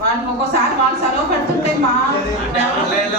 వాళ్ళు ఒక్కోసారి వాళ్ళు సెలవు పెడుతుంటే మా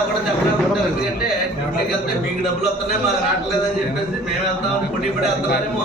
కూడా చెప్పలేకపోతారు. ఎందుకంటే డ్యూటీకి వెళ్తే మీకు డబ్బులు వస్తున్నాయి మాకు రావట్లేదని చెప్పేసి మేము వెళ్తాం పోటీ పడి వెళ్తున్నారేమో.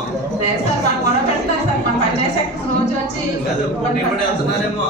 సార్ వాళ్ళు గొడవ పెడతారు సార్ మా పని చేసే రోజు వచ్చి పోటీ పడి వెళ్తున్నారేమో.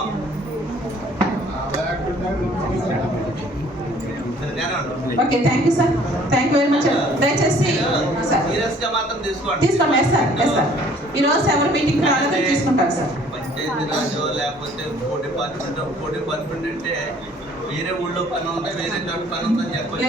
Okay thank you sir, thank you very much. దయచేసి సీరియస్ గా మాత్రం తీసుకోండి. ఎస్ సార్ ఈరోజు ఎవరు మీటింగ్ రాలేదో తీసుకుంటారు సార్. పంచాయతీ రాజు లేకపోతే పోటీ డిపార్ట్మెంట్ అంటే వేరే ఊళ్ళో పని ఉంది వేరే చోట పని ఉందని చెప్పాలి.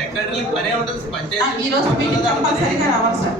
సెక్రటరీ పనే ఉంటుంది. పంచాయతీ ఈరోజు మీటింగ్ కంపల్సరీగా రావాలి సార్.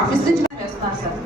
ఆఫీస్ నుంచి వేస్తున్నారు సార్.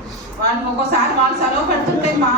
వాళ్ళు ఒక్కోసారి వాళ్ళు సెలవు పెడుతుంటే మా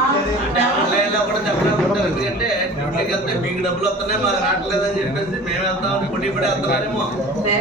కూడా చెప్పలేకపోతారు. ఎందుకంటే డ్యూటీకి వెళ్తే మీకు డబ్బులు వస్తున్నాయి మాకు రావట్లేదని చెప్పేసి మేము వెళ్తాం పోటీ పడి వెళ్తున్నారేమో.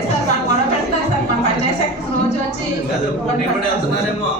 సార్ వాళ్ళు గొడవ పెడతారు సార్ మా పని చేసే రోజు వచ్చి పోటీ పడి వెళ్తున్నారేమో.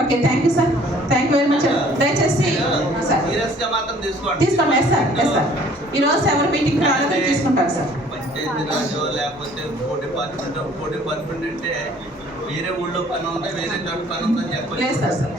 Okay thank you sir, thank you very much. దయచేసి సీరియస్ గా మాత్రం తీసుకోండి. ఎస్ సార్ ఈరోజు ఎవరు మీటింగ్ రాలేదో తీసుకుంటారు సార్. పంచాయతీ రాజు లేకపోతే పోటీ డిపార్ట్మెంట్ అంటే వేరే ఊళ్ళో పని ఉంది వేరే చోట పని ఉందని చెప్పాలి.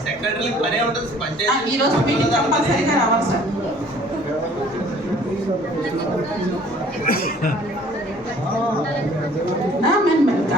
సెక్రటరీ పనే ఉంటుంది. పంచాయతీ ఈరోజు మీటింగ్ కంపల్సరీగా రావాలి సార్.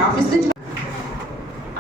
ఆఫీస్ నుంచి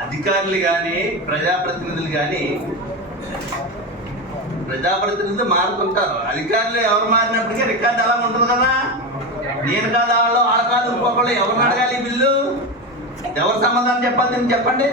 అధికారులు కానీ ప్రజాప్రతినిధులు మారుతుంటారు. అధికారులు ఎవరు మారినప్పటికీ రికార్డు అలా ఉంటుంది కదా. నేను కాదు వాళ్ళు వాళ్ళ కాదు ఇంకొకళ్ళు ఎవరిని అడగాలి ఈ బిల్లు ఎవరు సమాధానం చెప్పాలి దీన్ని చెప్పండి.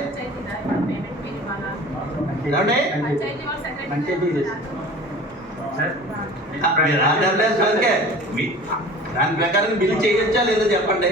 దాని ప్రకారం బిల్లు చేయొచ్చా లేదా చెప్పండి.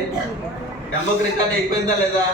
ఎంబోక్ రికార్డ్ అయిపోయిందా లేదా?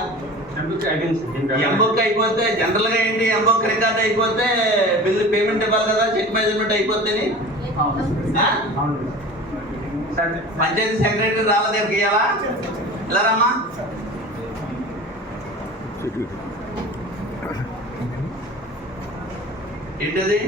ఎంబోక్ అయిపోతే జనరల్ గా ఏంటి ఎంబోక్ రికార్డ్ అయిపోతే బిల్లు పేమెంట్ ఇవ్వాలి కదా. చెక్ మెజర్మెంట్ అయిపోతే పంచాయతీ సెక్రటరీ రాళ్ళ దగ్గరికి ఇవ్వాలా? ఇలా రామా ఏంటది?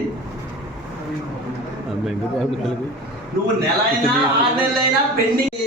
నువ్వు నెల అయినా 6 నెలలైనా పెండింగ్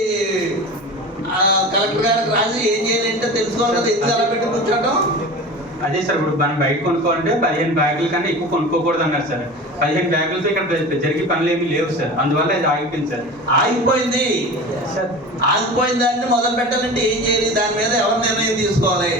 కలెక్టర్ గారికి రాసి ఏం చేయాలంటే తెలుసుకోవాలి కదా. ఎందుకు అలా పెట్టి కూర్చోటం? అదే సార్ ఇప్పుడు మనం బయట కొనుక్కోవాలంటే 15 బ్యాగుల కన్నా ఎక్కువ కొనుక్కోకూడదు అన్నారు సార్. 15 బ్యాగులతో ఇక్కడ జరిగే పనులు ఏమి లేవు సార్. అందువల్ల ఇది ఆగిపోయింది సార్. ఆగిపోయింది సార్. ఆగిపోయిన దాన్ని మొదలు పెట్టాలంటే ఏం చేయాలి? దాని మీద ఎవరు నిర్ణయం తీసుకోవాలి?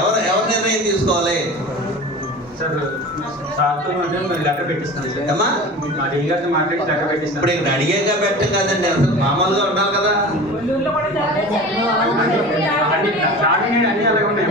ఎవరు నిర్ణయం తీసుకోవాలి సార్? సార్తో లెటర్ పెట్టిస్తాను సార్. అమ్మా మా డీ గారితో మాట్లాడి లెటర్ పెట్టిస్తాను. ఇప్పుడు ఇక్కడ అడిగేగా పెట్టం కదండి, అసలు మామూలుగా ఉండాలి కదా. అన్ని అలాగే ఉన్నాయి.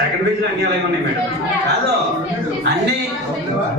సెకండ్ పేజ్ అన్ని అలాగే ఉన్నాయి మేడం. కాదు అన్ని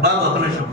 బాబు ఒక నిమిషం.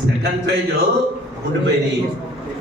సెకండ్ పేజ్ ఉండిపోయింది.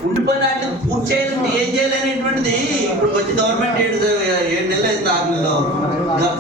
ఉండిపోయిన వాటిని పూర్తి చేయాలంటే ఏం చేయాలనేటువంటిది ఇప్పుడు వచ్చి గవర్నమెంట్ 7 నెలలు అయింది. 6 నెలలో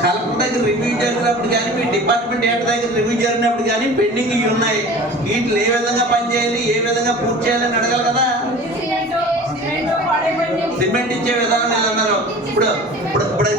కలెక్టర్ దగ్గర రివ్యూ జరిగినప్పుడు కానీ మీ డిపార్ట్మెంట్ హెడ్ దగ్గర రివ్యూ జరిగినప్పుడు కానీ పెండింగ్ ఇవి ఉన్నాయి. వీటిని ఏ విధంగా పనిచేయాలి ఏ విధంగా పూర్తి చేయాలని అడగాలి కదా. సిమెంట్ ఇచ్చే విధానం ఇలా అన్నారు. ఇప్పుడు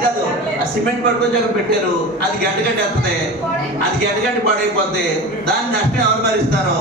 కాదు ఆ సిమెంట్ పట్టుకొచ్చి అక్కడ పెట్టారు. అది గడ్డగడ్డి వస్తుంది. అది గడ్డగడ్డి పాడైపోద్ది. దాన్ని నష్టం ఎవరు భరిస్తారో?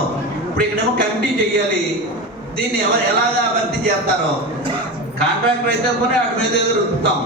ఇప్పుడు ఇక్కడేమో కమిటీ చెయ్యాలి. దీన్ని ఎలాగా భర్తీ చేస్తారో కాంట్రాక్టర్ అయితే కొని వాటి మీద రుద్దుతాం.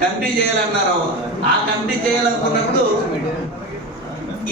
కమిటీ చేయాలన్నారు. ఆ కమిటీ చేయాలనుకున్నప్పుడు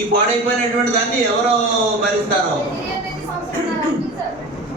ఈ పాడైపోయినటువంటి దాన్ని ఎవరో భరిస్తారో?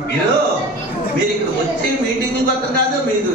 మీరు ఇక్కడ వచ్చి మీటింగ్ కొత్త కాదు. మీరు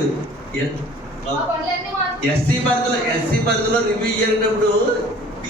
ఎస్సీ పరిధిలో రివ్యూ జరిగినప్పుడు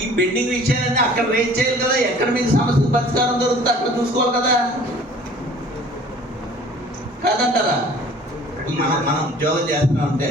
ఈ పెండింగ్ విషయాలన్నీ అక్కడ రేజ్ చేయాలి కదా. ఎక్కడ మీకు సమస్య పరిష్కారం దొరుకుతుందో అక్కడ చూసుకోవాలి కదా. కాదంటారా? మనం ఉద్యోగం చేస్తున్నామంటే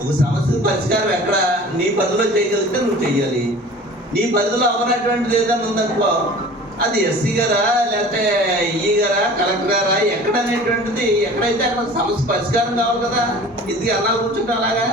ఒక సమస్య పరిష్కారం ఎక్కడ నీ పరిధిలో చేయగలిగితే నువ్వు చెయ్యాలి. నీ పరిధిలో అవనటువంటిది ఏదైనా ఉందనుకో అది ఎస్సీ గారా లేకపోతే ఈ గారా కలెక్టర్ గారా ఎక్కడ అనేటువంటిది ఎక్కడైతే అక్కడ సమస్య పరిష్కారం కావాలి కదా. ఇది అలా కూర్చుంటే అలాగా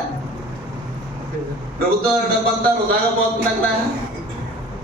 ప్రభుత్వం డబ్బంతా వృధాగా పోతుంది.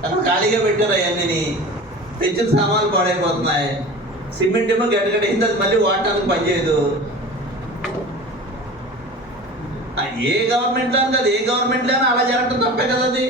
అక్కడ ఖాళీగా పెట్టారు. అవన్నీ తెచ్చిన సామాన్లు పాడైపోతున్నాయి. సిమెంట్ ఏమో గడ్డగడ్డ అయింది. అది మళ్ళీ వాడటానికి పనిచేయదు. ఏ గవర్నమెంట్ లో కాదు, ఏ గవర్నమెంట్ లోనే అలా జరగడం తప్పే కదా అది.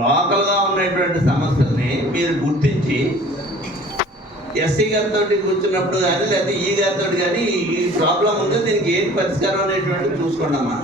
లోకల్ గా ఉన్నటువంటి సమస్యల్ని మీరు గుర్తించి ఎస్సీ గారితో కూర్చున్నప్పుడు కానీ లేదా ఈ గారితో కానీ ఈ ప్రాబ్లం ఉంది, దీనికి ఏంటి పరిష్కారం అనేటువంటిది చూసుకోండమ్మా.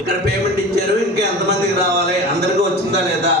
ఇక్కడ పేమెంట్ ఇచ్చారు, ఇంకా ఎంతమందికి రావాలి, అందరికీ వచ్చిందా లేదా,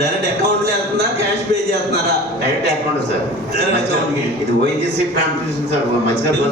డైరెక్ట్ అకౌంట్ లో వెళ్తుందా, క్యాష్ పే చేస్తున్నారా? Direct account sir. Direct account కి ఇది ఓఎన్జీసీ కాంపిటీషన్ సార్. మధ్యలో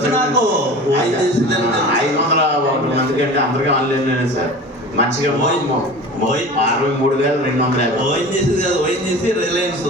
501 మంది కంటే అందరికీ ఆన్లైన్ సార్. మంచిగా 63,250. ఓఎన్జీసీ కాదు, ఓఎన్జీసీ రిలయన్స్.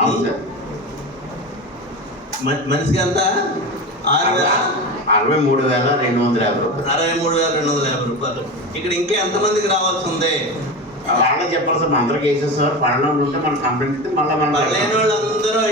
అవును సార్. మనిషికి ఎంత? 63,250 రూపాయలు. 63,250 రూపాయలు. ఇక్కడ ఇంకా ఎంతమందికి రావాల్సి ఉంది? వాళ్ళే చెప్పాలి సార్. అందరికి వేసేది సార్. పడలో ఉంటే మన కంప్లైంట్ మళ్ళీ మన పడలేని వాళ్ళందరూ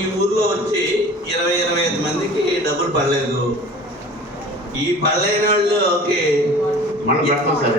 ఈ ఊర్లో వచ్చి 20-25 మందికి డబ్బులు పడలేదు. ఈ పడలేని వాళ్ళకి మనం పెడతాం సార్.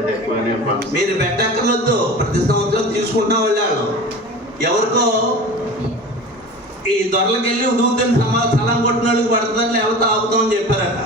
మీరు పెట్టక్కర్లొద్దు, ప్రతి సంవత్సరం తీసుకుంటాం వాళ్ళు. ఎవరికో ఈ దొరలకు వెళ్ళి ఉదుగుతున్న స్థలం కొట్టిన వాళ్ళకి పడుతుందని లేకపోతే ఆపుతామని చెప్పారట.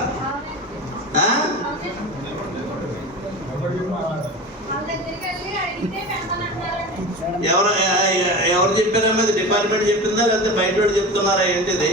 ఎవరు చెప్పారా? మీద డిపార్ట్మెంట్ చెప్పిందా లేకపోతే బయట వాళ్ళు చెప్తున్నారా? ఏంటిది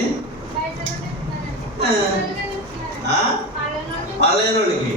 పడలేని వాళ్ళకి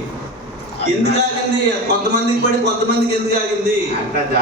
ఎందుకు ఆగింది? కొంతమందికి పడి కొంతమందికి ఎందుకు ఆగింది?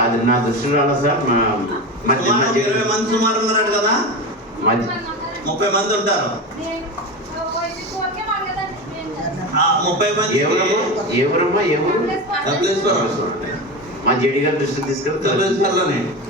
అది నా దృష్టిలో రాలేదు సార్. 20 మంది సుమారు ఉన్నారట కదా. 30 మంది ఉంటారు. 30 మంది మా జేడీ గారి దృష్టికి తీసుకెళ్తాను.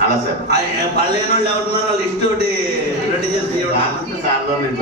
అలా సార్. పడలేని వాళ్ళు ఎవరున్నారో లిస్ట్ ఒకటి రెడీ చేసి సార్లో నేను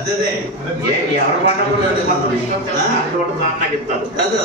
అదే ఎవరు నాకు ఇస్తారు కాదు.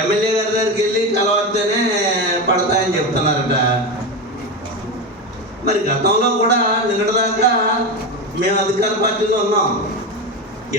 ఎమ్మెల్యే గారి దగ్గరికి వెళ్ళి కలవద్దనే పడతాయని చెప్తున్నారట. మరి గతంలో కూడా నిన్నటిదాకా మేము అధికార పార్టీలో ఉన్నాం.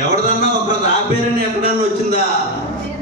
ఎవరిదన్నా ఒక రాపేరని ఎక్కడన్నా వచ్చిందా?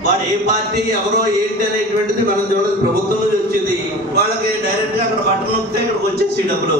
వాడు ఏ పార్టీ ఎవరో ఏంటి అనేటువంటిది మనం చూడదు. ప్రభుత్వం నుంచి వచ్చేది వాళ్ళకి డైరెక్ట్గా అక్కడ బటన్ నొక్కితే ఇక్కడికి వచ్చేసి డబ్బులు.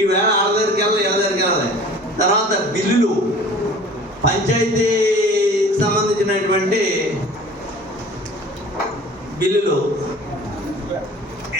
ఈవేళ వాళ్ళ దగ్గరికి వెళ్ళాలి, ఎవరి దగ్గరికి వెళ్ళాలి. తర్వాత బిల్లులు, పంచాయతీకి సంబంధించినటువంటి బిల్లులు,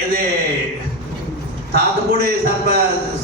ఇది తాతపూడి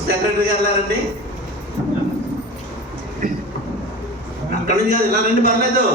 సెక్రటరీ గారు వెళ్ళారండి. అక్కడి నుంచి ఇలా రండి, పర్లేదు.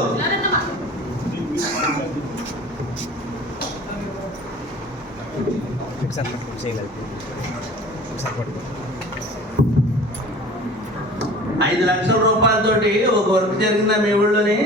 5 లక్షల రూపాయలతోటి ఒక వర్క్ జరిగిందా మీ ఊళ్ళోని?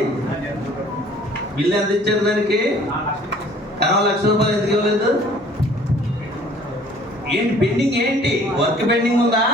బిల్లు ఎంత ఇచ్చారు దానికి? 40 లక్షల రూపాయలు ఎందుకు ఇవ్వలేదు? ఏంటి పెండింగ్? ఏంటి వర్క్ పెండింగ్ ఉందా?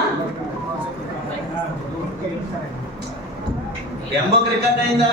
ఎంబోక్ రికార్డ్ అయిందా?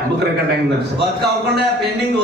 ఎంబోక్ రికార్డ్ అయిందా? వర్క్ అవ్వకుండా పెండింగ్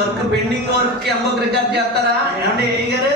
వర్క్ ఎంబోక్ రికార్డ్ చేస్తారా? ఏమంటే ఏ గారు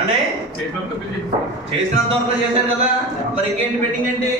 అంటే చేసినంత వరకు చేశారు కదా, మరి ఇంకేంటి పెండింగ్ ఏంటి?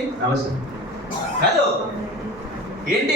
హలో ఏంటి?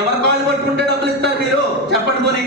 ఎవరు కాళ్ళు పట్టుకుంటే డబ్బులు ఇస్తారు మీరు? చెప్పండి కొని.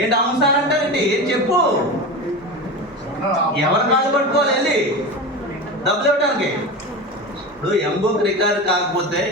ఏంటి అంశాలంటారండి? ఏం చెప్పు. ఎవరు కాళ్ళు పట్టుకోవాలి వెళ్ళి డబ్బులు ఇవ్వడానికి? ఇప్పుడు ఎంబోక్ రికార్డ్ కాకపోతే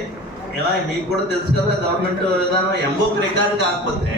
ఎలా మీకు కూడా తెలుసు కదా గవర్నమెంట్ విధానం. ఎంబోక్ రికార్డ్ కాకపోతే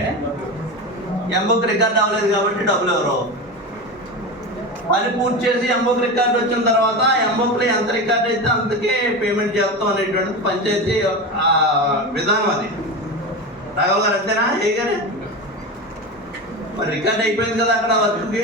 ఎంబోక్ రికార్డ్ అవ్వలేదు కాబట్టి డబ్బులు ఎవరు పని పూర్తి చేసి ఎంబోక్ రికార్డు వచ్చిన తర్వాత ఎంబోక్లో ఎంత రికార్డ్ అయితే అంతకే పేమెంట్ చేస్తాం అనేటువంటిది పంచాయతీ విధానం. అది రాఘవ్ గారు అంతేనా? ఏ గారు మరి రికార్డ్ అయిపోయింది కదా అక్కడ వర్క్కి.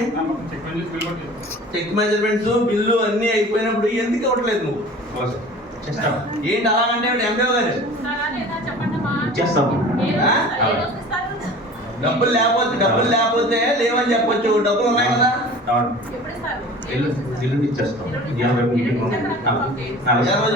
చెక్ మెజర్మెంట్స్ బిల్లు అన్నీ అయిపోయినప్పుడు ఎందుకు ఇవ్వట్లేదు నువ్వు? ఏంటి అలాగంటే ఎంబీఓ గారు డబ్బులు లేకపోతే లేవని చెప్పొచ్చు. డబ్బులు ఉన్నాయి కదా.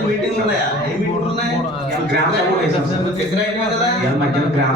మీటింగ్ ఉన్నాయా? ఏ మీటింగ్ ఉన్నాయి? గ్రామ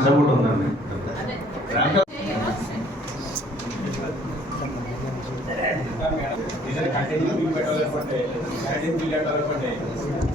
సపోర్ట్ ఉందండి.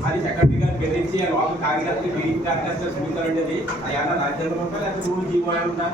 అది సెక్రటరీ గారు బెదిరించి లోపల కార్యకర్తలు టీడీపీ కార్యకర్తలు చూపించాలంటే అది ఏమన్నా రాజ్యాంగం ఉందా లేకపోతే రూల్ జీవో ఉందా?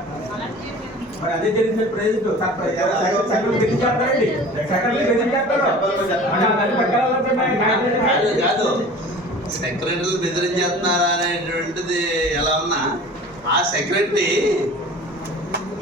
మరి అదే జరిగింది ప్రెసిడెంట్ కాదు సెక్రటరీలు బెదిరించేస్తున్నారా అనేటువంటిది ఎలా ఉన్నా ఆ సెక్రటరీ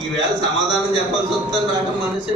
ఈవేళ సమాధానం చెప్పాల్సి వస్తుంది రావటం మనిషి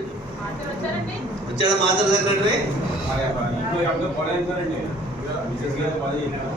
వచ్చాడు మాత్రం సెక్రటరీ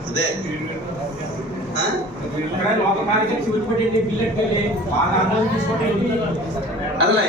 అదే అసలు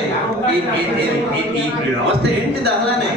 ఈ వ్యవస్థ ఏంటిది అసలనే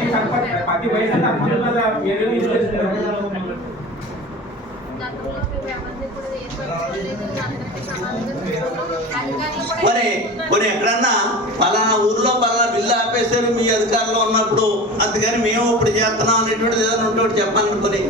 మరి ఎక్కడన్నా పలానా ఊర్లో పలానా బిల్లు ఆపేశారు మీ అధికారంలో ఉన్నప్పుడు అందుకని మేము ఇప్పుడు చేస్తున్నాం అనేటువంటిది ఏదైనా ఉంటే ఒకటి చెప్పాలనుకొని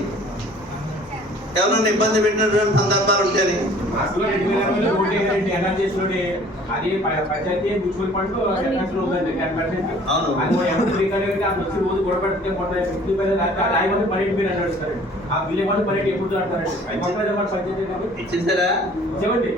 ఎవరైనా ఇబ్బంది పెట్టినటువంటి సందర్భాలు ఉంటాయి. అది పంచాయతీ మ్యూచువల్ ఫండ్ ఉందండి 10%. అవును. రోజు గొడవ పెడితే పర్యటన మీరు అన్నాడు ఆ బిల్లు ఏమన్నా పర్యటన ఎప్పుడు ఆడతారండి పంచాయతీ ఇచ్చేసారా ఇచ్చామండి.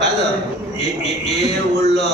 కాదు ఏ ఊళ్ళో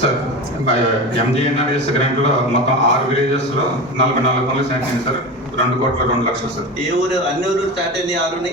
సార్ ఎంజీఎన్ఆర్ఎస్ గ్రాంట్ లో మొత్తం 6 విలేజెస్ లో 44 పనులు శాంక్షన్ అయింది సార్. 2 కోట్ల 2 లక్షలు సార్. ఏ ఊరు అన్ని ఊరు స్టార్ట్ అయింది 6ని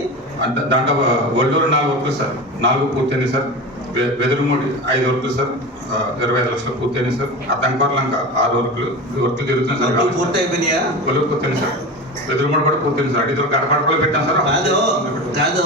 దాంట్లో ఒల్లూరు 4 వర్కులు సార్, 4 పూర్తయింది సార్. వెదురుమూడి 5 వర్కులు సార్, 25 లక్షలు పూర్తయింది సార్. అద్దంకోర్లంక 6 వర్కులు జరుగుతున్నాయి సార్. పూర్తి అయిపోయినాయా? ఒల్లూరు పూర్తయింది సార్. వెదురుమూడి కూడా పూర్తయింది సార్. ఇది గడపడపలో పెట్టాం సార్. కాదు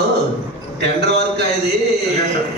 టెండర్ వర్క్ ఇది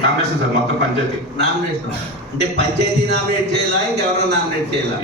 నామినేషన్ సార్, మొత్తం పంచాయతీ నామినేషన్ అంటే పంచాయతీ నామినేట్ చేయాలా ఇంకెవరైనా నామినేట్ చేయాలా?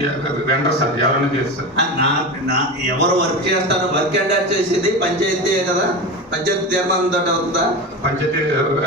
వెండర్ సార్, ఎవరైనా చేస్తారు సార్. ఎవరు వర్క్ చేస్తారు? వర్క్ అండర్ చేసేది పంచాయతీ కదా, పంచాయతీ తీర్మానం తోటి అవుతుందా? పంచాయతీ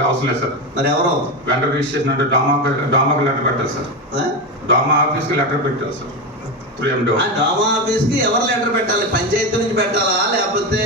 అవసరం లేదు సార్. మరి ఎవరు వెండర్ రిజిస్ట్రేషన్ అంటే డామాకి లెటర్ పెట్టాలి సార్. డామా ఆఫీస్కి లెటర్ పెట్టాలి సార్. డామా ఆఫీస్ కి ఎవరు లెటర్ పెట్టాలి? పంచాయతీ నుంచి పెట్టాలా లేకపోతే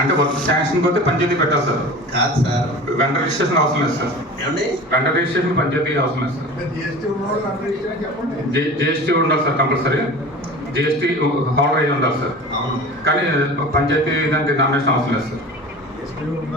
అంటే వర్క్ శాంక్షన్ పోతే పంచాయతీ పెట్టాలి సార్. కాదు సార్, వెండర్ రిజిస్ట్రేషన్ అవసరం లేదు సార్. ఏమండి వెండర్ రిజిస్ట్రేషన్ పంచాయతీ అవసరం లేదు సార్. జిఎస్టీ ఉండాలి సార్, కంపల్సరీ జిఎస్టీ హోల్డర్ అయ్యి ఉండాలి సార్. కానీ పంచాయతీ దానికి నామినేషన్ అవసరం లేదు సార్.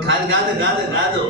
కాదు కాదు కాదు కాదు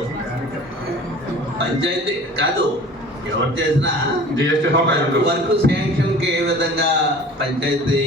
పంచాయతీ కాదు, ఎవరు చేసినా జిఎస్టీ హోల్డర్ వర్క్ శాంక్షన్ కి ఏ విధంగా పంచాయతీ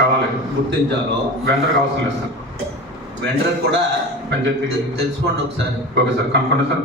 కావాలి గుర్తించాలో వెండర్కి అవసరం లేదు సార్. వెండర్ కూడా పంచాయతీ తెలుసుకోండి ఒకసారి. ఓకే సార్, కనుక్కోండి సార్.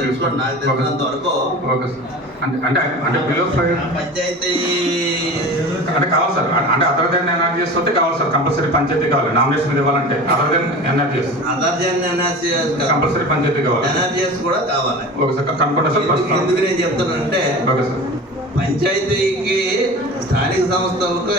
తెలుసుకోండి, నాకు తెలిసినంత వరకు ఓకే సార్. అంటే బిలో పంచాయతీ అంటే కావాలి సార్. అంటే అదర్ దెన్ ఎన్ఆర్జీఎస్ వస్తే కావాలి సార్, కంపల్సరీ పంచాయతీ కావాలి. నామినేషన్ మీద ఇవ్వాలంటే other than NRGS compulsory panchayat కావాలి. ఎన్ఆర్జీఎస్ కూడా కావాలి. ఓకే సార్, కనుక్కోండి సార్. ఎందుకు నేను చెప్తానంటే ఓకే సార్, పంచాయతీకి స్థానిక సంస్థలకు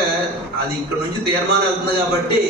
అది ఇక్కడ నుంచి తీర్మానం వెళ్తుంది కాబట్టి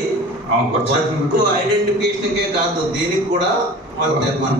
వర్క్ ఐడెంటిఫికేషన్కే కాదు దీనికి కూడా వాళ్ళు తీర్మానం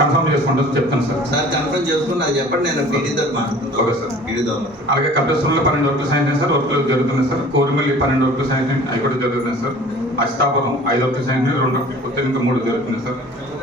కన్ఫర్మ్ చేసుకుంటా చెప్తాను సార్. సార్ కన్ఫర్మ్ చేసుకుని నాకు చెప్పండి, నేను పీడీతో మాట్లాడుతున్నాను. Okay sir. పీడీతో అలాగే కపిలేశ్వరంలో 12 వర్కులు శాంక్షన్ సార్, వర్కులు జరుగుతున్నాయి సార్. కోరిమల్లి 12 వర్కులు శాంక్షన్ అవి కూడా జరుగుతున్నాయి సార్. అష్టాపురం 5 వర్కులు శాంక్షన్, 2 వర్కులు కొత్త ఇంకా 3 జరుగుతున్నాయి సార్.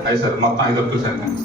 అవి సార్ మొత్తం 5 వర్కులు శాంక్షన్.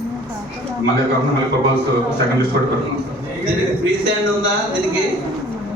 మళ్ళీ కాకుండా మళ్ళీ ప్రపోజల్స్ సెకండ్ లిస్ట్ కూడా పెడుతున్నాం సార్. దీనికి ఫ్రీ స్టాండ్ ఉందా? దీనికి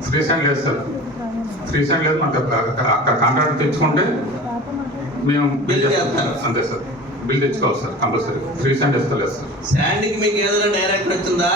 ఫ్రీ స్టాండ్ లేదు సార్. ఫ్రీ స్టాండ్ లేదు, మనకు కాంట్రాక్ట్ తెచ్చుకుంటే మేము బిల్ చేస్తారు. అంతే సార్, బిల్ తెచ్చుకోవాలి సార్ కంపల్సరీ. ఫ్రీ స్టాండ్ ఇస్తలేదు సార్. శాండ్కి మీకు ఏదైనా డైరెక్ట్ వచ్చిందా?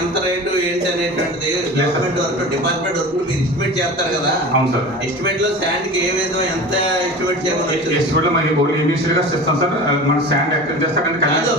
ఎంత రేటు ఏంటి అనేటువంటిది గవర్నమెంట్ వర్క్ డిపార్ట్మెంట్ వర్క్ మీరు ఎస్టిమేట్ చేస్తారు కదా? అవును సార్. ఎస్టిమేట్ లో శాండ్కి ఏ విధంగా ఎంత ఎస్టిమేట్ చేయమని ఎస్టిమేట్ లో మరి ఓన్లీ ఇనిషియల్ గా చేస్తాం సార్. మన శాండ్ ఎక్కడ చేస్తాకంటే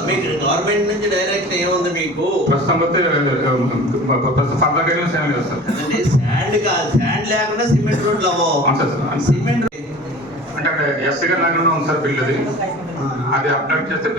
మీకు గవర్నమెంట్ నుంచి డైరెక్ట్ ఏముంది మీకు? ప్రస్తుతం పోతే ఫర్దర్ గైడెన్స్ ఏం లేదు సార్. శాండ్ కాదు, శాండ్ లేకుండా సిమెంట్ రోడ్లు అవ్వవు. సిమెంట్ అంటే ఎస్సీ గారి లాగా ఉంది సార్ బిల్. అది అప్డేట్ చేస్తే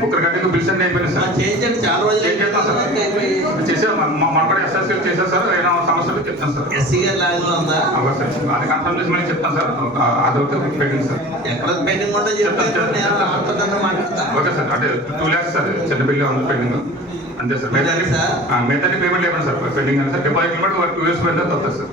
ముగ్గురు గంటలకు బిల్స్ అన్ని అయిపోయినాయి సార్. చేయించండి, చాలా రోజులు చేసా మన కూడా ఎస్ఎస్సీ చేశారు సార్. ఏమైనా సమస్యలు చెప్తాను సార్. ఎస్సీ గారి లాగా ఉందా? అది కన్ఫర్మ్ చేసి మళ్ళీ చెప్తాను సార్. అదొక పెండింగ్ సార్. ఎక్కడ పెండింగ్ ఉంటే ఓకే సార్. అంటే 2 lakhs సార్ చిన్న బిల్లు ఉంది పెండింగ్ అంతే సార్. మిగతా పేమెంట్ లేవండి సార్ పెండింగ్ అని సార్. డిపాజిట్ కూడా 2 years మీద వస్తుంది సార్.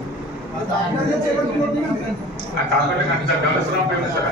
Development payment sir.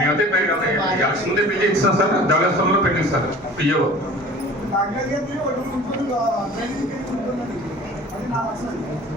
మేమైతే ఎలక్షన్ ముందే బిల్ ఇస్తాం సార్. డెవలప్మెంట్లో పెండింగ్ సార్. పిఓ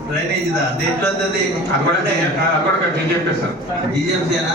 డ్రైనేజ్ దేంట్లో అది కూడా జీజీఎంపీ సార్. జీజీఎంసీనా?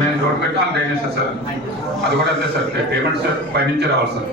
మేము రోడ్ కట్టి డ్రైనేజ్ సార్. అది కూడా అంతే సార్. పేమెంట్స్ పైనుంచి రావాలి సార్.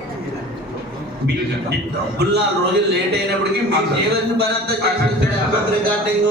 డబ్బులు 4 రోజులు లేట్ అయినప్పటికీ మీరు చేయవలసిన పని అంతా చేసేసారు. రికార్డింగ్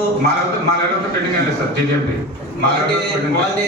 మా లెవెల్ పెండింగ్ లేదు సార్. జీజీఎంపీ అన్ని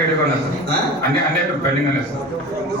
రెడీగా ఉన్నాయి సార్. అన్ని పెండింగ్ లేదు సార్.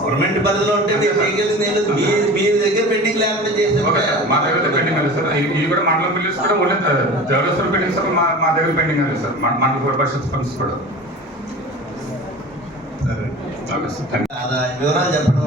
గవర్నమెంట్ పరిధిలో ఉంటే మీరు చేయగలిగింది ఏం లేదు. మీ దగ్గర పెండింగ్ లేకుండా చేసేది. మా దగ్గర పెండింగ్ లేదు సార్. ఇవి కూడా మండలం బిల్లుస్ కూడా ఓన్లీ డెవలప్మెంట్ పెండింగ్ సార్. మా దగ్గర పెండింగ్ లేదు సార్. మండల పరిషత్ ఫండ్స్ కూడా. వివరాలు చెప్పడం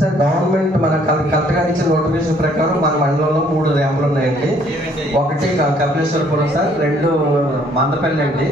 సార్. గవర్నమెంట్ మన కలెక్టర్ గారు ఇచ్చిన నోటిఫికేషన్ ప్రకారం మన మండలంలో 3 ర్యాంపులు ఉన్నాయండి. ఒకటి కపిలేశ్వరపురం సార్, 2 మందపల్లి అండి,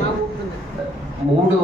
3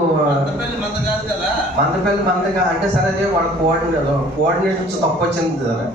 మందపల్లి మందగా అంటే సార్ అదే వాళ్ళ కోఆర్డినేషన్స్ తప్పు వచ్చింది సార్.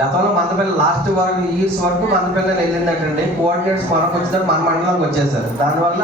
గతంలో మందపల్లి లాస్ట్ వరకు ఇయర్స్ వరకు మందపల్లి వెళ్ళిందటండి. కోఆర్డినేట్స్ మనకు వచ్చిన మన మండలంకి వచ్చేసారు. దానివల్ల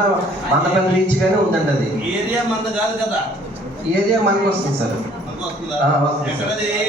మందపల్లి రీచ్ గానే ఉందండి. అది ఏరియా మంద కాదు కదా, ఏరియా మనకు వస్తుంది సార్.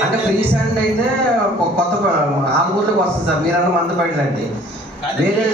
అంటే ఫ్రీ స్టాండ్ అయితే కొత్త ఆలుగూరులోకి వస్తుంది సార్. మీరన్న మందపల్లి అండి. వేరే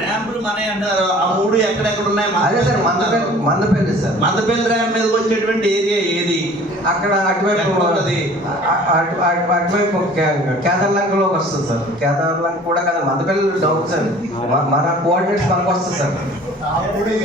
ర్యాంపులు మనే అంటారు. ఆ 3 ఎక్కడెక్కడ ఉన్నాయి? అదే sir Mandapalli sir. Mandapalli ramp మీదకి వచ్చేటువంటి ఏరియా ఏది? అక్కడ అటువైపు కేదార్లంకలోకి వస్తుంది సార్. కేదార్లంక కూడా కదా, మందపల్లి డౌన్ సార్. మన కోఆర్డినేట్స్ మనకు వస్తుంది సార్. తాగుడి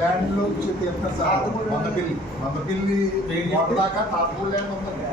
ల్యాండ్ లో చెప్తారు సార్. మందపిల్లి దాకా తాగుడు ల్యాండ్ ఉంటుంది.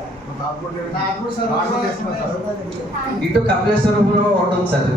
ఇటు కపిలేశ్వరపురం ఒకటి ఉంది సార్.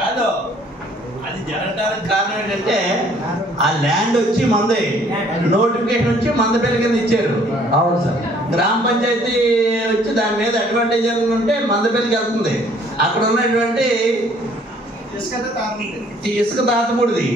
కాదు, అది జరగడానికి కారణం ఏంటంటే ఆ ల్యాండ్ వచ్చి మందే, నోటిఫికేషన్ వచ్చి మందపల్లి కింద ఇచ్చారు. అవును సార్. గ్రామ పంచాయతీ వచ్చి దాని మీద అడ్వాంటేజ్ ఉంటే మందపల్లికి వెళ్తుంది. అక్కడ ఉన్నటువంటి ఇసుక తాతపూడిది.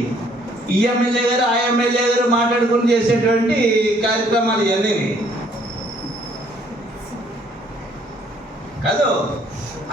ఈ ఎమ్మెల్యే గారు ఆ ఎమ్మెల్యే గారు మాట్లాడుకుని చేసేటువంటి కార్యక్రమాలు ఇవన్నీ కాదు.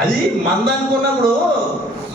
అది మంద అనుకున్నప్పుడు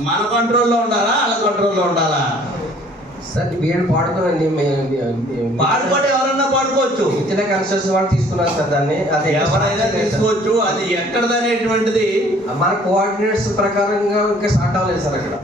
మన కంట్రోల్లో ఉండాలా, వాళ్ళ కంట్రోల్లో ఉండాలా సార్? వీళ్ళు పాడుకోండి, పాడుకోవడం ఎవరన్నా పాడుకోవచ్చు. ఇతర కన్స్ట్రక్షన్ వాళ్ళు తీసుకున్నారు సార్ దాన్ని. అది ఎవరైనా తీసుకోవచ్చు. అది ఎక్కడదనేటువంటిది మన కోఆర్డినేట్స్ ప్రకారంగా ఇంకా స్టార్ట్ అవ్వలేదు సార్ అక్కడ.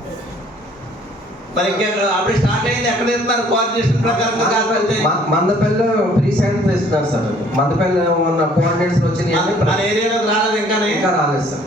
మరి అప్పుడు స్టార్ట్ అయింది ఎక్కడ ఇస్తున్నారు? కోఆర్డినేషన్ ప్రకారంగా కాకపోతే మందపల్లిలో ఫ్రీ సైడ్ ఇస్తున్నారు సార్. మందపల్లి ఉన్న కోఆర్డినేట్స్ వచ్చినాయి. మన ఏరియాలోకి రాలేదు, ఇంకా రాలేదు సార్.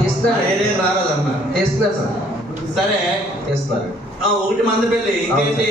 తీస్తున్నారు, ఏరియా రాలేదన్నా. తీస్తున్నారు సార్. సరే తీస్తున్నారు. ఒకటి మందపల్లి, ఇంకేంటి?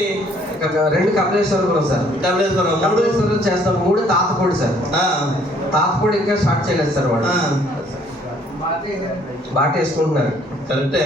2 కపిలేశ్వరపురం సార్. కపిలేశ్వరం చేస్తాం. 3 తాతపూడి సార్. తాతపూడి ఇంకా స్టార్ట్ చేయలేదు సార్. వాడు బాగా వేసుకుంటున్నారు. కరెక్టే.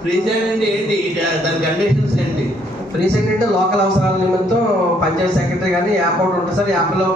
ఫ్రీ సైడ్ అంటే ఏంటి? దాని కండిషన్స్ ఏంటి? ఫ్రీ సైడ్ అంటే లోకల్ అవసరాల నిమిత్తం పంచాయతీ సెక్రటరీ కానీ యాప్ ఒకటి ఉంటుంది సార్. యాప్లో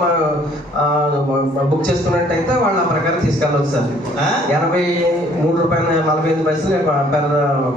బుక్ చేసుకున్నట్టయితే వాళ్ళ ప్రకారం తీసుకెళ్ళవచ్చు సార్. 83 రూపాయలు 45 పైసలు పెర్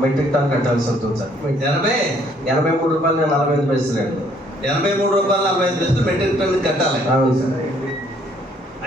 మెట్రిక్ టన్ కట్టాల్సి ఉంటుంది సార్. 83 రూపాయలు 45 పైసలు అండి. 83 రూపాయలు 45 పైసలు మెట్రిక్ టన్ కట్టాలి. అవును సార్.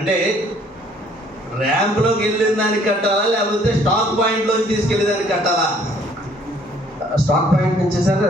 అంటే ర్యాంప్లోకి వెళ్ళిన దానికి కట్టాలా, లేకపోతే స్టాక్ పాయింట్లోకి తీసుకెళ్ళే దానికి కట్టాలా? స్టాక్ పాయింట్ నుంచి సార్.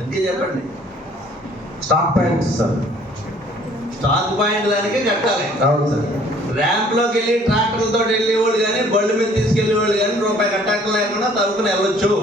ఎంత చెప్పండి? Stock point sir. Stock point దానికి కట్టాలి. అవును సార్. ర్యాంప్లోకి వెళ్ళి ట్రాక్టర్లతో వెళ్ళేవాళ్ళు కానీ బళ్ళు మీద తీసుకెళ్లేవాళ్ళు కానీ రూపాయి కట్టాక లేకుండా తవ్వుకుని వెళ్ళొచ్చు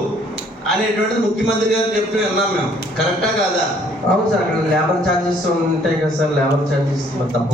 అనేటువంటిది ముఖ్యమంత్రి గారు చెప్తూ విన్నాం మేము. కరెక్టా కాదా? అవును సార్. అక్కడ లేబర్ ఛార్జెస్ ఉంటాయి కదా sir. Labour charges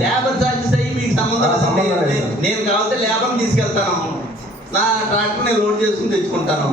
labour charges అయ్యి మీకు సంబంధం లేదు. నేను కావాలంటే లేబర్ని తీసుకెళ్తాను, నా ట్రాక్టర్ నేను లోడ్ చేసుకుని తెచ్చుకుంటాను.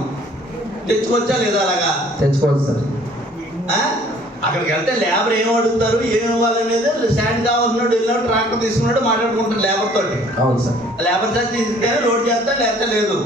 తెచ్చుకోవచ్చా లేదా? అలాగా తెచ్చుకోవచ్చు సార్. అక్కడికి వెళ్తే లేబర్ ఏం అడుగుతారు, ఏమి ఇవ్వాలనేది స్టాండ్ కావాల్సినాడు వెళ్ళినాడు ట్రాక్టర్ తీసుకున్నాడు మాట్లాడుకుంటాడు లేబర్ తోటి. అవును సార్. లేబర్ ఛార్జ్ తీసుకుంటే లోడ్ చేస్తా, లేకపోతే లేదు.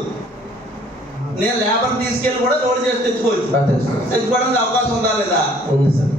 నేను లేబర్ తీసుకెళ్ళి కూడా లోడ్ చేసి తెచ్చుకోవచ్చు. తెచ్చుకోవడానికి అవకాశం ఉందా లేదా? ఉంది సార్.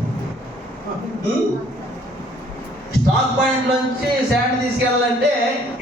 స్టాక్ పాయింట్ నుంచి శాండ్ తీసుకెళ్ళాలంటే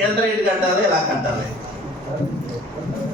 ఎంత రేటు కట్టాలి, ఎలా కట్టాలి?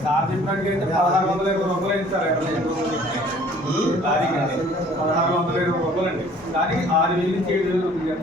సార్ చెప్పినట్టుగా 1620 రూపాయలు అయింది సార్. లారీకి 1620 రూపాయలు అండి. దానికి 6000 నుంచి 7000 రూపాయలు.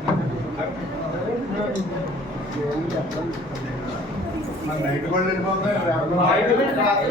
నైట్ కూడా వెళ్ళిపోతాయి.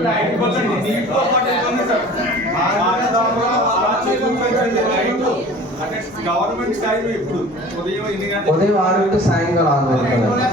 నైట్ బస్సు నీటితో పాటు వెళ్ళిపోయింది సార్. అంటే గవర్నమెంట్ టైం ఎప్పుడు ఉదయం ఎన్ని గంటలకు ఉదయం 6 to సాయంకాలం 6 వరకు.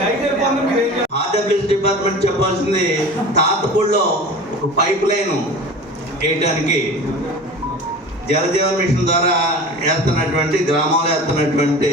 నైట్ వెళ్ళిపోతుంది మీరు ఏం చేస్తారు? ఆర్డబ్ల్యూఎస్ డిపార్ట్మెంట్ చెప్పాల్సింది తాతపూడిలో ఒక పైప్ లైన్ వేయడానికి జలజీవన్ మిషన్ ద్వారా వేస్తున్నటువంటి గ్రామంలో వేస్తున్నటువంటి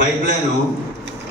పైప్ లైన్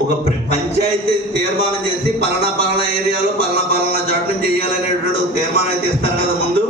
ఒక పంచాయతీ తీర్మానం చేసి పలానా ఏరియాలో పలానా చోట నుంచి చేయాలనేటువంటి ఒక తీర్మానం అయితే ఇస్తారు కదా ముందు,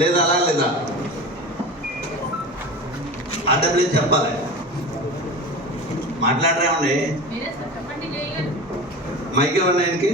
లేదా అలా లేదా ఆర్డబ్ల్యూఎస్ చెప్పాలి. మాట్లాడరేమండి, మైక్ ఇవ్వండి ఆయనకి.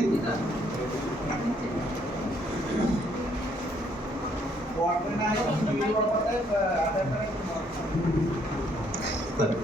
సరే.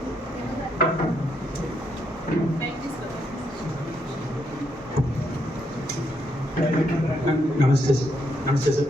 నమస్తే సార్. నమస్తే సార్.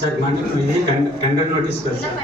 సార్ మన ఇది టెండర్ నోటీస్ కదా సార్.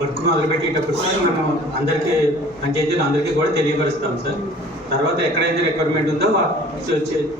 వర్క్ మొదలుపెట్టేటప్పుడు సార్ మనం అందరికీ పంచాయతీలు అందరికీ కూడా తెలియపరుస్తాం సార్. తర్వాత ఎక్కడైతే రిక్వైర్మెంట్ ఉందో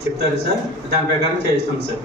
చెప్తారు సార్, దాని ప్రకారం చేయిస్తాం సార్.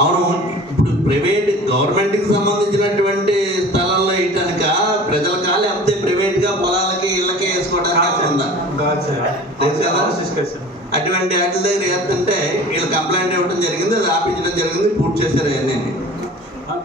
అవును, ఇప్పుడు ప్రైవేట్ గవర్నమెంట్కి సంబంధించినటువంటి స్థలాల్లో వేయటానిక ప్రజలకా లేకపోతే ప్రైవేట్గా పొలాలకి ఇళ్ళకి వేసుకోవడానికి ఉందా? కాదు సార్, లేదు కదా. సార్ అటువంటి వాటి దగ్గర వేస్తుంటే వీళ్ళు కంప్లైంట్ ఇవ్వడం జరిగింది, అది ఆపించడం జరిగింది, పూర్తి చేశారు అవన్నీ.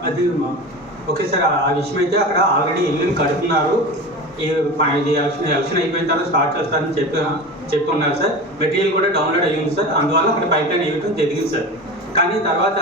అది ఓకే సార్. ఆ విషయం అయితే అక్కడ ఆల్రెడీ ఇల్లు కడుతున్నారు, ఇది ఎలక్షన్ అయిపోయిన తర్వాత స్టార్ట్ చేస్తారని చెప్పుకున్నారు సార్. మెటీరియల్ కూడా డౌన్లోడ్ అయ్యింది సార్, అందువల్ల అక్కడ పైప్ లైన్ వేయడం జరిగింది సార్. కానీ తర్వాత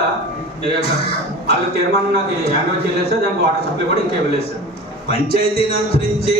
వాళ్ళ తీర్మానం నాకు హ్యాండ్ ఓవర్ చేయలేదు సార్, దానికి వాటర్ సప్లై కూడా ఇంకా ఇవ్వలేదు సార్. పంచాయతీని అనుసరించి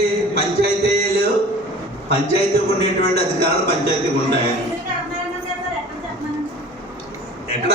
పంచాయతీకి ఉండేటువంటి అధికారులు పంచాయతీకి ఉంటాయి. ఎక్కడ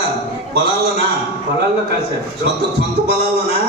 పొలాల్లోనా? పొలాల్లో కాదు సార్, సొంత పొలాల్లోనా?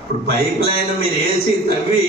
ఇప్పుడు పైప్ లైన్ మీరు వేసి తవ్వి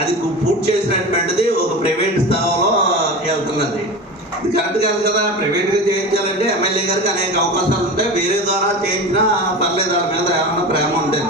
అది పూర్తి చేసినటువంటిది ఒక ప్రైవేట్ స్థానంలో వెళ్తున్నది. ఇది కరెక్ట్ కాదు కదా. ప్రైవేట్గా చేయించాలంటే ఎమ్మెల్యే గారికి అనేక అవకాశాలు ఉంటాయి, వేరే ద్వారా చేయించినా పర్లేదు, వాళ్ళ మీద ఏమన్నా ప్రేమ ఉంటే.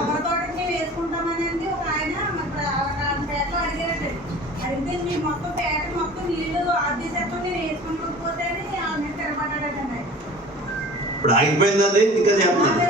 ఇప్పుడు ఆగిపోయింది, అది ఇంకా చెప్తున్నది.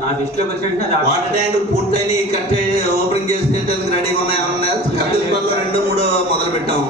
నా దృష్టిలోకి వచ్చినట్టు వాటర్ ట్యాంక్ పూర్తయిన కట్టే ఓపెనింగ్ చేసేటానికి రెడీగా ఉన్నాయి. ఏమన్నా 2, 3 మొదలు పెట్టాం,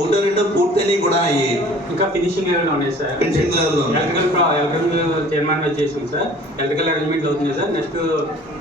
1, 2 పూర్తయినవి కూడా అయ్యి ఇంకా ఫినిషింగ్ లెవెల్ ఉన్నాయి సార్. ఫినిషింగ్ లెవెల్ ఎలక్ట్రికల్ తీర్మానం చేసాం సార్, ఎలక్ట్రికల్ అరేంజ్మెంట్ అవుతుంది సార్. నెక్స్ట్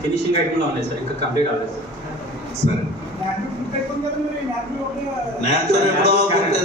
ఫినిషింగ్ ఐటమ్లో ఉన్నాయి సార్, ఇంకా కంప్లీట్ అవ్వలేదు సార్. సరే,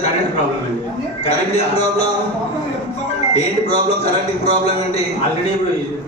కరెంట్ ప్రాబ్లం అండి. కరెంట్ ప్రాబ్లం ఏంటి? ప్రాబ్లం కరెంట్ ప్రాబ్లం ఏంటి? ఆల్రెడీ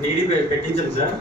డీడీ పెట్టించాం సార్.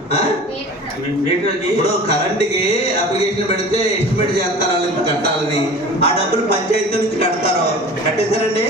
ఇప్పుడు కరెంట్కి అప్లికేషన్ పెడితే ఎస్టిమేట్ చేస్తారు వాళ్ళకి కట్టాలని, ఆ డబ్బులు పంచాయతీ నుంచి కడతారు. కట్టేశారండి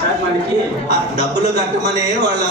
సార్. మనకి ఆ డబ్బులు కట్టమని వాళ్ళు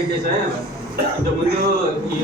అయితే సార్ ఇంతకుముందు ఈ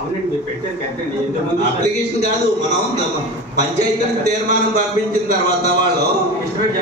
అవునండి మీరు పెట్టారు కరెక్టండి. ఇంతకుముందు అప్లికేషన్ కాదు, మనం పంచాయతీ తీర్మానం పంపించిన తర్వాత వాళ్ళు ఎస్టిమేట్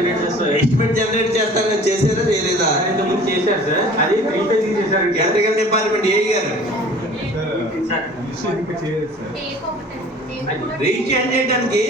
జనరేట్ చేస్తారు. చేసారా చేయలేదా? ఇంతకుముందు చేశారు సార్, అది 3 పేజీలు చేశారు. ఎలక్ట్రికల్ డిపార్ట్మెంట్ ఏ గారు రిజిస్ట్రేషన్ చేయడానికి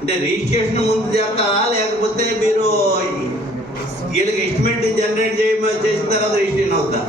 అంటే రిజిస్ట్రేషన్ ముందు చేస్తారా, లేకపోతే మీరు వీళ్ళకి ఎస్టిమేట్ జనరేట్ చేసిన తర్వాత రిజిస్ట్రేషన్ అవుతా?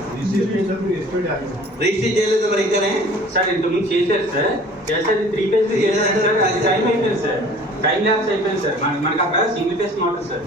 రిజిస్టర్ చేయలేదు మరి ఇంకానే సార్. ఇంతకుముందు చేశారు సార్, చేసేది 3 పేజీలు చేశారు సార్. అది టైం అయిపోయింది సార్, టైం ల్యాప్స్ అయిపోయింది సార్. మనకి అక్కడ single phase motor sir,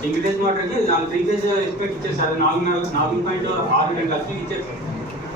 single phase మోటార్కి 3 ఫేజ్ ఎస్టిమేట్ ఇచ్చారు సార్. 4.62 లక్షలు ఇచ్చారు సార్.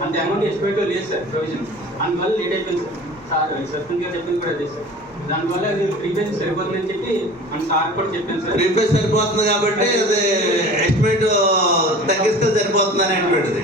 అంత అమౌంట్ ఎస్టిమేట్ లేదు సార్ ప్రొవిజన్, అందువల్ల లేట్ అయిపోయింది సార్. సర్పంచ్ గారు చెప్పింది కూడా అదే సార్. దానివల్ల అది 3 పేజ్ సరిపోతుందని చెప్పి మన సార్ కూడా చెప్పాను సార్. 3 పేజ్ సరిపోతుంది కాబట్టి అది ఎస్టిమేట్ తగ్గిస్తే సరిపోతుంది అనేటువంటిది.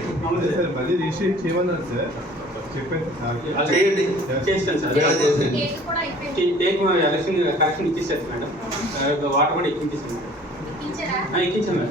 చేయండి, చేస్తాను సార్. ఎలక్షన్ కరెక్షన్ ఇచ్చేసారు మేడం, వాటర్ కూడా ఎక్కించేసాను. ఎక్కించాను మేడం.